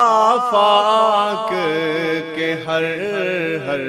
آفاق کے ہر ہر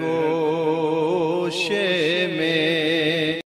گوشے میں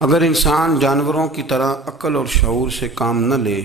اگر انسان جانوروں کی طرح عقل اور شعور سے کام نہ لے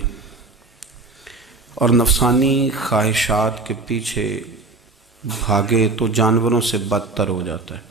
اور نفسانی خواہشات کے پیچھے بھاگے تو جانوروں سے بدتر ہو جاتا ہے،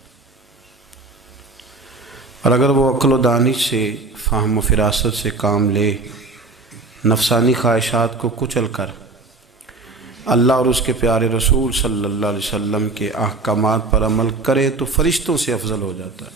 اور اگر وہ عقل و دانش سے، فہم و فراست سے کام لے، نفسانی خواہشات کو کچل کر اللہ اور اس کے پیارے رسول صلی اللہ علیہ وسلم کے احکامات پر عمل کرے تو فرشتوں سے افضل ہو جاتا ہے۔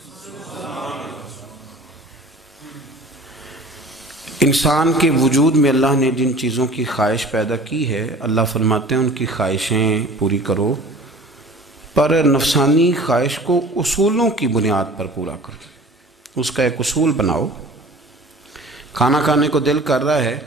انسان کے وجود میں اللہ نے جن چیزوں کی خواہش پیدا کی ہے، اللہ فرماتے ہیں ان کی خواہشیں پوری کرو، پر نفسانی خواہش کو اصولوں کی بنیاد پر پورا کرو۔ اس کا ایک اصول بناؤ۔ کھانا کھانے کو دل کر رہا ہے،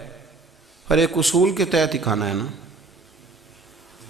پر ایک اصول کے تحت ہی کھانا ہے نا۔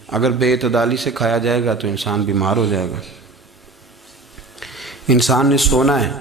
اگر بے اعتدالی سے کھایا جائے گا تو انسان بیمار ہو جائے گا۔ انسان نے سونا ہے،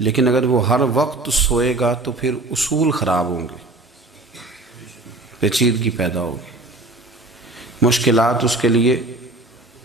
لیکن اگر وہ ہر وقت سوئے گا تو پھر اصول خراب ہوں گے، پیچیدگی پیدا ہوگی، مشکلات اس کے لیے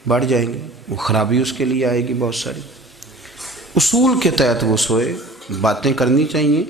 بڑھ جائیں گے، وہ خرابی اس کے لیے آئے گی بہت ساری۔ اصول کے تحت وہ سوئے، باتیں کرنی چاہیے،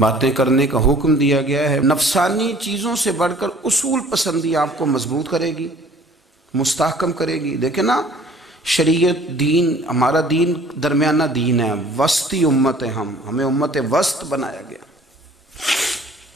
باتیں کرنے کا حکم دیا گیا ہے۔ نفسانی چیزوں سے بڑھ کر اصول پسندی آپ کو مضبوط کرے گی، مستحکم کرے گی۔ دیکھیں نا، شریعت، دین، ہمارا دین درمیانہ دین ہے، وسطی امت ہے، ہمیں امت وسط بنایا گیا۔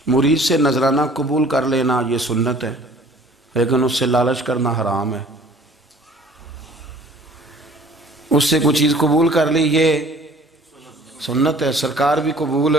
مرید سے نذرانہ قبول کر لینا یہ سنت ہے، لیکن اس سے لالچ کرنا حرام ہے۔ اس سے کوئی چیز قبول کر لی یہ سنت ہے، سرکار بھی قبول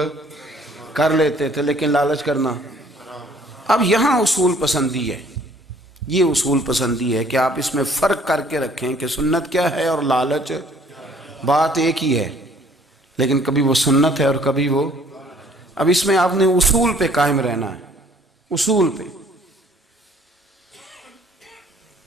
کر لیتے تھے، لیکن لالچ کرنا۔ اب یہاں اصول پسندی ہے، یہ اصول پسندی ہے کہ آپ اس میں فرق کر کے رکھیں کہ سنت کیا ہے اور لالچ، بات ایک ہی ہے، لیکن کبھی وہ سنت ہے اور کبھی وہ۔ اب اس میں آپ نے اصول پہ قائم رہنا ہے، اصول پہ۔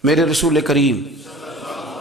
میرے رسول کریم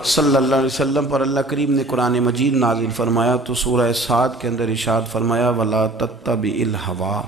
صلی اللہ علیہ وسلم پر اللہ کریم نے قرآن مجید نازل فرمایا تو سورہ صاد کے اندر ارشاد فرمایا وَلَا تَتَّبِعِ الْهَوَىٰ،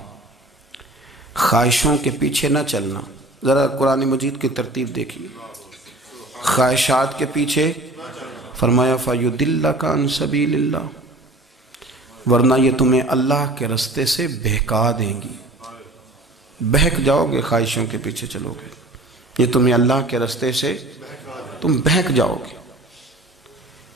خواہشوں کے پیچھے نہ چلنا۔ ذرا قرآن مجید کی ترتیب دیکھیے، خواہشات کے پیچھے فرمایا فَيُضِلَّكَ عَن سَبِيلِ اللَّهِ، ورنہ یہ تمہیں اللہ کے رستے سے بہکا دیں گی۔ بہک جاؤ گے، خواہشوں کے پیچھے چلو گے، یہ تمہیں اللہ کے رستے سے تم بہک جاؤ گے۔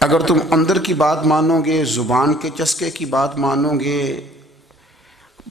اگر تم اندر کی بات مانو گے، زبان کے چسکے کی بات مانو گے،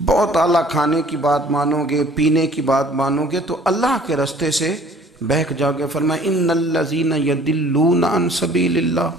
بہت اعلیٰ کھانے کی بات مانو گے، پینے کی بات مانو گے، تو اللہ کے رستے سے بہک جاؤ گے۔ فرمایا ان الذین یضلون عن سبیل اللہ،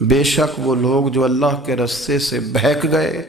بے شک وہ لوگ جو اللہ کے رستے سے بہک گئے۔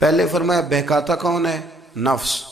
پہلے فرمایا بہکاتا کون ہے؟ نفس،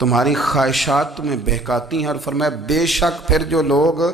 تمہاری خواہشات تمہیں بہکاتی ہیں، اور فرمایا بے شک پھر جو لوگ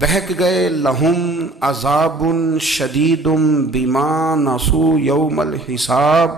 بہک گئے لہم عذاب شدید بما نسوا یوم الحساب،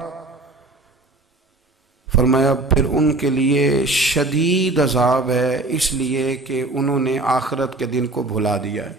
فرمایا پھر ان کے لیے شدید عذاب ہے اس لیے کہ انہوں نے آخرت کے دن کو بھلا دیا ہے۔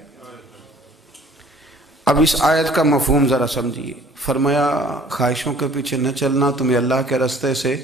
اب اس آیت کا مفہوم ذرا سمجھیے۔ فرمایا خواہشوں کے پیچھے نہ چلنا تمہیں اللہ کے رستے سے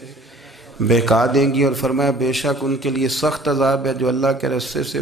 بہکا دیں گی، اور فرمایا بے شک ان کے لیے سخت عذاب ہے جو اللہ کے رستے سے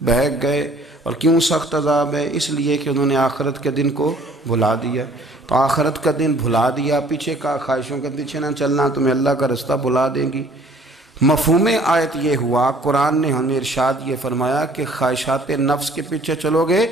بہک گئے۔ اور کیوں سخت عذاب ہے؟ اس لیے کہ انہوں نے آخرت کے دن کو بھلا دیا۔ تو آخرت کا دن بھلا دیا، پیچھے کا خواہشوں کے پیچھے نہ چلنا تمہیں اللہ کا رستہ بھلا دیں گی۔ مفہوم آیت یہ ہوا، قرآن نے ہمیں ارشاد یہ فرمایا کہ خواہشات نفس کے پیچھے چلو گے،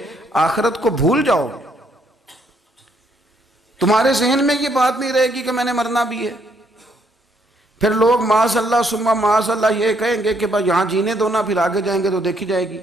آخرت کو بھول جاؤ گے، تمہارے ذہن میں یہ بات نہیں رہے گی کہ میں نے مرنا بھی ہے۔ پھر لوگ معاذ اللہ ثم معاذ اللہ یہ کہیں گے کہ بھائی یہاں جینے دو نا، پھر آگے جائیں گے تو دیکھی جائے گی۔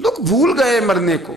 لوگ بھول گئے مرنے کو۔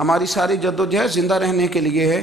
ہماری ساری جدوجہد زندہ رہنے کے لیے ہے،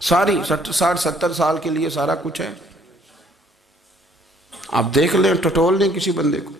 ساری 60-70 سال کے لیے سارا کچھ ہے۔ آپ دیکھ لیں، ٹٹول لیں کسی بندے کو،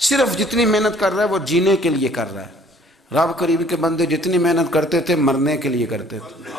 صرف جتنی محنت کر رہا ہے وہ جینے کے لیے کر رہا ہے۔ رب قریب کے بندے جتنی محنت کرتے تھے مرنے کے لیے کرتے تھے،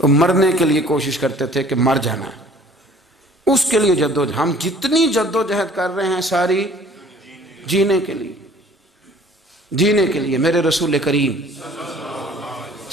وہ مرنے کے لیے کوشش کرتے تھے کہ مر جانا، اس کے لیے جدوجہد۔ ہم جتنی جدوجہد کر رہے ہیں ساری جینے کے لیے، جینے کے لیے۔ میرے رسول کریم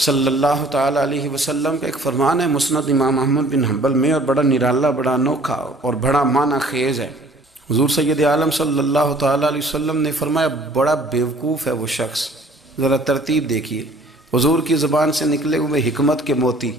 صلی اللہ تعالیٰ علیہ وسلم کا ایک فرمان ہے مسند امام احمد بن حنبل میں، اور بڑا نرالا، بڑا انوکھا اور بڑا معنی خیز ہے۔ حضور سید عالم صلی اللہ تعالیٰ علیہ وسلم نے فرمایا بڑا بیوقوف ہے وہ شخص، ذرا ترتیب دیکھیے، حضور کی زبان سے نکلے ہوئے حکمت کے موتی،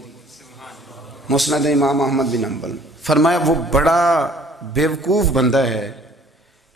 مسند امام احمد بن حنبل، فرمایا وہ بڑا بیوقوف بندہ ہے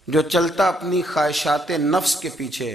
جو چلتا اپنی خواہشات نفس کے پیچھے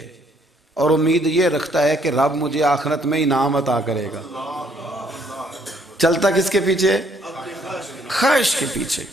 اور امید یہ رکھتا ہے کہ رب مجھے آخرت میں انعام عطا کرے گا۔ چلتا کس کے پیچھے؟ خواہش کے پیچھے،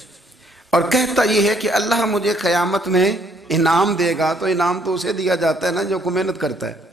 اور کہتا یہ ہے کہ اللہ مجھے قیامت میں انعام دے گا، تو انعام تو اسے دیا جاتا ہے نا جو کو محنت کرتا ہے۔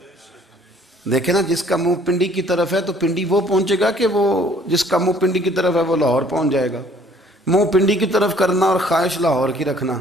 دیکھیں نا، جس کا منہ پنڈی کی طرف ہے تو پنڈی وہ پہنچے گا کہ وہ جس کا منہ پنڈی کی طرف ہے وہ لاہور پہنچ جائے گا۔ منہ پنڈی کی طرف کرنا اور خواہش لاہور کی رکھنا،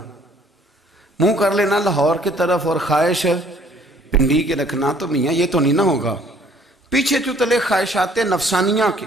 منہ کر لینا لاہور کی طرف اور خواہش پنڈی کے رکھنا، تو میاں یہ تو نہیں نہ ہوگا۔ پیچھے جو تلے خواہشات نفسانیہ کے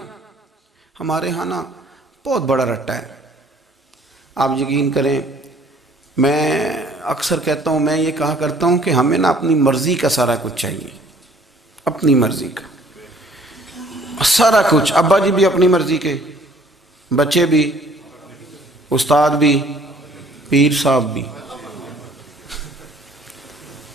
ہمارے ہاں نا بہت بڑا رٹا ہے۔ آپ یقین کریں، میں اکثر کہتا ہوں، میں یہ کہا کرتا ہوں کہ ہمیں نا اپنی مرضی کا سارا کچھ چاہیے، اپنی مرضی کا سارا کچھ۔ ابا جی بھی اپنی مرضی کے، بچے بھی، استاد بھی، پیر صاحب بھی،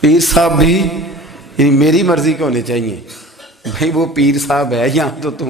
پیر صاحب بھی، یعنی میری مرضی کے ہونے چاہیے۔ بھائی وہ پیر صاحب ہے یا تو تم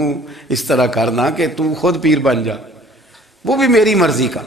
اس طرح کرنا کہ تو خود پیر بن جا، وہ بھی میری مرضی کا،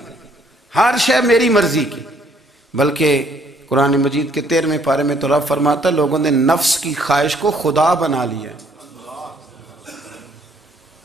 ہر شے میری مرضی کی۔ بلکہ قرآن مجید کے 13ویں پارے میں تو رب فرماتا ہے لوگوں نے نفس کی خواہش کو خدا بنا لیا،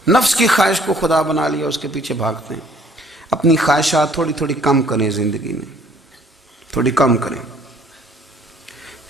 نفس کی خواہش کو خدا بنا لیا، اس کے پیچھے بھاگتے ہیں۔ اپنی خواہشات تھوڑی تھوڑی کم کریں، زندگی میں تھوڑی کم کریں۔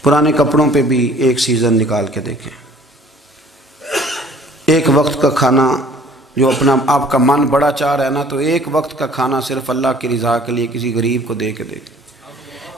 پرانے کپڑوں پہ بھی ایک سیزن نکال کے دیکھیں۔ ایک وقت کا کھانا جو اپنا آپ کا من بڑا چاہ رہا ہے نا، تو ایک وقت کا کھانا صرف اللہ کی رضا کے لیے کسی غریب کو دے کے دیکھیں۔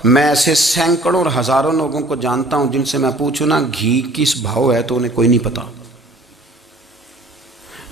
میں ایسے سینکڑوں اور ہزاروں لوگوں کو جانتا ہوں جن سے میں پوچھوں نا گھی کس بھاؤ ہے تو انہیں کوئی نہیں پتا۔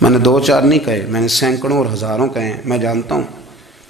میں نے 2-4 نہیں کہے، میں نے سینکڑوں اور ہزاروں کہے ہیں، میں جانتا ہوں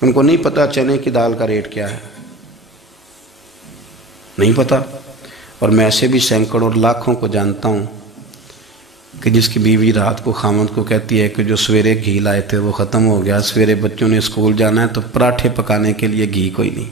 ان کو نہیں پتا چنے کی دال کا ریٹ کیا ہے، نہیں پتا۔ اور میں ایسے بھی سینکڑوں اور لاکھوں کو جانتا ہوں کہ جس کی بیوی رات کو خامند کو کہتی ہے کہ جو سویرے گھی لائے تھے وہ ختم ہو گیا، سویرے بچوں نے اسکول جانا ہے تو پراٹھے پکانے کے لیے گھی کوئی نہیں،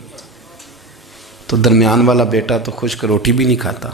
تو درمیان والا بیٹا تو خشک روٹی بھی نہیں کھاتا۔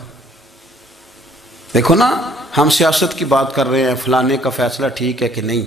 دیکھو نا، ہم سیاست کی بات کر رہے ہیں، فلانے کا فیصلہ ٹھیک ہے کہ نہیں،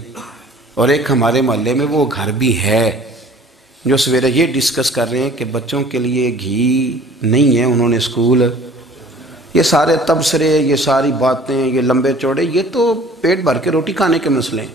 اور ایک ہمارے محلے میں وہ گھر بھی ہے جو سویرے یہ ڈسکس کر رہے ہیں کہ بچوں کے لیے گھی نہیں ہے، انہوں نے اسکول، یہ سارے تبصرے، یہ ساری باتیں، یہ لمبے چوڑے، یہ تو پیٹ بھر کے روٹی کھانے کے مسئلے ہیں۔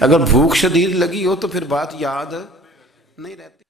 اگر بھوک شدید لگی ہو تو پھر بات یاد نہیں رہتی۔